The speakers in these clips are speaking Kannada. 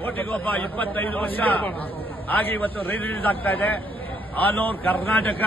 ಕೋಟಿಗೊಬ್ಬ 25 ವರ್ಷ ಆಗಿ ಇವತ್ತು ರಿಲೀಸ್ ಆಗ್ತಾ ಇದೆ. ಆಲ್ ಓವರ್ ಕರ್ನಾಟಕ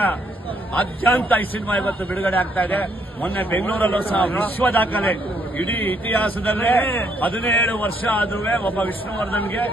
ಅತ್ಯಂತ ಈ ಸಿನಿಮಾ ಇವತ್ತು ಬಿಡುಗಡೆ ಆಗ್ತಾ ಇದೆ. ಮೊನ್ನೆ ಬೆಂಗಳೂರಲ್ಲೂ ಸಹ ವಿಶ್ವ ದಾಖಲೆ, ಇಡೀ ಇತಿಹಾಸದಲ್ಲೇ 17 ವರ್ಷ ಆದ್ರೂ ಒಬ್ಬ ವಿಷ್ಣುವರ್ಧನ್ಗೆ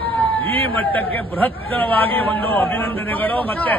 ಈ ಮಟ್ಟಕ್ಕೆ ಬೃಹತ್ತರವಾಗಿ ಒಂದು ಅಭಿನಂದನೆಗಳು. ಮತ್ತೆ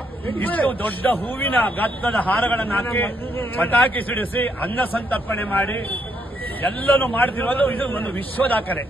ಇಷ್ಟು ದೊಡ್ಡ ಹೂವಿನ ಗಾತ್ರದ ಹಾರಗಳನ್ನು ಹಾಕಿ ಪಟಾಕಿ ಸಿಡಿಸಿ ಅನ್ನ ಸಂತರ್ಪಣೆ ಮಾಡಿ ಎಲ್ಲನೂ ಮಾಡ್ತಿರೋದು ಇದು ಒಂದು ವಿಶ್ವ ದಾಖಲೆ.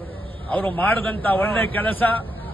ಅವರು ಮಾಡಿದಂತ ಒಳ್ಳೆ ಕೆಲಸ,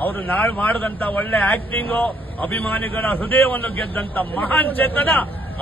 ಅವರು ನಾಳೆ ಮಾಡಿದಂತ ಒಳ್ಳೆ ಆಕ್ಟಿಂಗು, ಅಭಿಮಾನಿಗಳ ಹೃದಯವನ್ನು ಗೆದ್ದಂತ ಮಹಾನ್ ಚೇತನ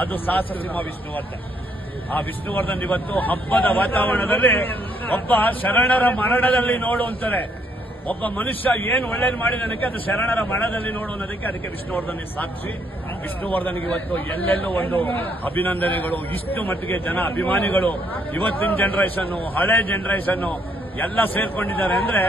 ಅದು ಸಾಹಸಸಿಂಹ ವಿಷ್ಣುವರ್ಧನ್. ಆ ವಿಷ್ಣುವರ್ಧನ್ ಇವತ್ತು ಹಬ್ಬದ ವಾತಾವರಣದಲ್ಲಿ ಒಬ್ಬ ಶರಣರ ಮರಣದಲ್ಲಿ ನೋಡುವಂತಾರೆ. ಒಬ್ಬ ಮನುಷ್ಯ ಏನು ಒಳ್ಳೇದು ಮಾಡಿದನಕ್ಕೆ ಅದು ಶರಣರ ಮರಣದಲ್ಲಿ ನೋಡುವುದಕ್ಕೆ ಅದಕ್ಕೆ ವಿಷ್ಣುವರ್ಧನ್ ಸಾಕ್ಷಿ. ವಿಷ್ಣುವರ್ಧನ್ಗೆ ಇವತ್ತು ಎಲ್ಲೆಲ್ಲೂ ಒಂದು ಅಭಿನಂದನೆಗಳು. ಇಷ್ಟು ಮಟ್ಟಿಗೆ ಜನ ಅಭಿಮಾನಿಗಳು ಇವತ್ತಿನ ಜನರೇಷನ್, ಹಳೆ ಜನರೇಷನ್ ಎಲ್ಲ ಸೇರ್ಕೊಂಡಿದ್ದಾರೆ ಅಂದ್ರೆ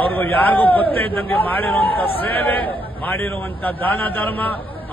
ಅವ್ರಿಗೂ ಯಾರಿಗೂ ಗೊತ್ತೇ ಇದ್ದಂಗೆ ಮಾಡಿರುವಂತ ಸೇವೆ, ಮಾಡಿರುವಂತ ದಾನ ಧರ್ಮ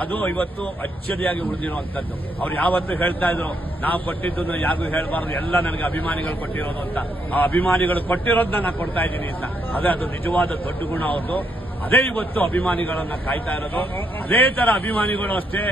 ಅದು ಇವತ್ತು ಅಚ್ಚರಿಯಾಗಿ ಉಳಿದಿರುವಂತದ್ದು. ಅವ್ರು ಯಾವತ್ತೂ ಹೇಳ್ತಾ ಇದ್ರು, ನಾವು ಕೊಟ್ಟಿದ್ದನ್ನು ಯಾರಿಗೂ ಹೇಳಬಾರ್ದು, ಎಲ್ಲ ನನಗೆ ಅಭಿಮಾನಿಗಳು ಕೊಟ್ಟಿರೋದು ಅಂತ. ಆ ಅಭಿಮಾನಿಗಳು ಕೊಟ್ಟಿರೋದನ್ನ ನಾನು ಕೊಡ್ತಾ ಇದ್ದೀನಿ ಅಂತ. ಅದು ನಿಜವಾದ ದೊಡ್ಡ ಗುಣ ಅವ್ರದ್ದು. ಅದೇ ಇವತ್ತು ಅಭಿಮಾನಿಗಳನ್ನ ಕಾಯ್ತಾ ಇರೋದು. ಅದೇ ತರ ಅಭಿಮಾನಿಗಳು ಅಷ್ಟೇ,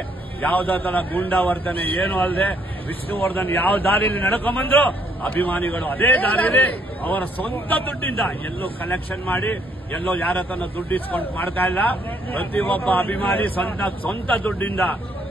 ಯಾವುದೇ ತರ ಗೂಂಡಾವರ್ತನೆ ಏನು ಅಲ್ಲದೆ ವಿಷ್ಣುವರ್ಧನ್ ಯಾವ ದಾರಿಯಲ್ಲಿ ನಡ್ಕೊಂಡ್ಬಂದ್ರು ಅಭಿಮಾನಿಗಳು ಅದೇ ದಾರಿಯಲ್ಲಿ ಅವರ ಸ್ವಂತ ದುಡ್ಡಿಂದ ಎಲ್ಲೂ ಕಲೆಕ್ಷನ್ ಮಾಡಿ ಎಲ್ಲೋ ಯಾರ ಹತ್ರನ ದುಡ್ಡು ಇಸ್ಕೊಂಡು ಮಾಡ್ತಾ ಇಲ್ಲ. ಪ್ರತಿಯೊಬ್ಬ ಅಭಿಮಾನಿ ಸ್ವಂತ ದುಡ್ಡಿಂದ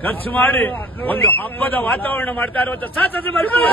ಖರ್ಚು ಮಾಡಿ ಒಂದು ಹಬ್ಬದ ವಾತಾವರಣ ಮಾಡ್ತಾ ಇರುವಂತ ಸಾಧನೆ ಮಾಡ್ತಾರೆ.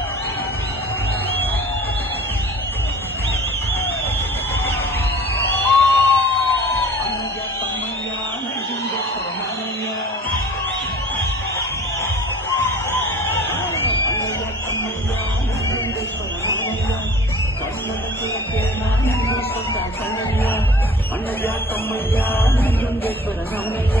ಅಣ್ಣಯ್ಯ ತಮ್ಮಯ್ಯ ನಂಜುಂಡೇಶ್ವರ ನಾನಯ್ಯ,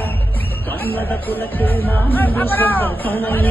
ಕನ್ನಡ ಕುಲಕ್ಕೆ ನಾನು ಸ್ವಂತ ಕಣಯ್ಯ.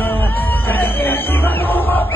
ಜಗಕ್ಕೆ ಶಿವನು ಒಬ್ಬ,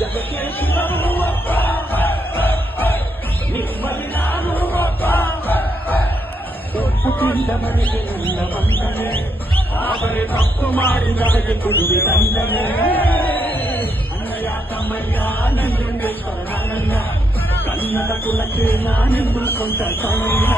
ಜಗಕ್ಕೆ ಶಿವನು ಒಬ್ಬ, ನಿಮ್ಮಲ್ಲಿ ನಾನು ಒಬ್ಬ. ತಪ್ಪಿಂದ ಮನೆಗೆ ನನ್ನ ವಂದನೆ, ಆದರೆ ತಪ್ಪು ಮಾಡಿ ನನಗೆ ಕೊಡುವೆ ದಂಡನೆ. ತಮ್ಮಯ್ಯ ನಂಜುಂಡೇಶ್ವರ ನಾನಯ್ಯ, ಕನ್ನಡ ಕುಲಕ್ಕೆ ನಾನೆಂದು ಸ್ವಂತ ಕಣಯ್ಯ.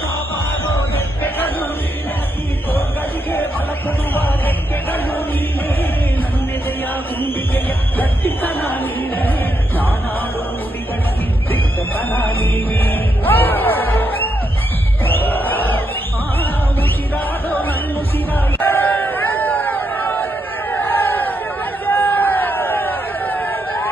ಕಾಪಾಡೋ ರೆಕ್ಕೆಗಳು ನೀನೆ, ಈ ತೋರ್ಗಳಿಗೆ ಬಲ ಕೊಡುವ ರೆಕ್ಕೆಗಳು ನೀನೆ. ನನ್ನೆದೆಯ ಗುಂಡಿಗೆಯ ಗಟ್ಟಿತನ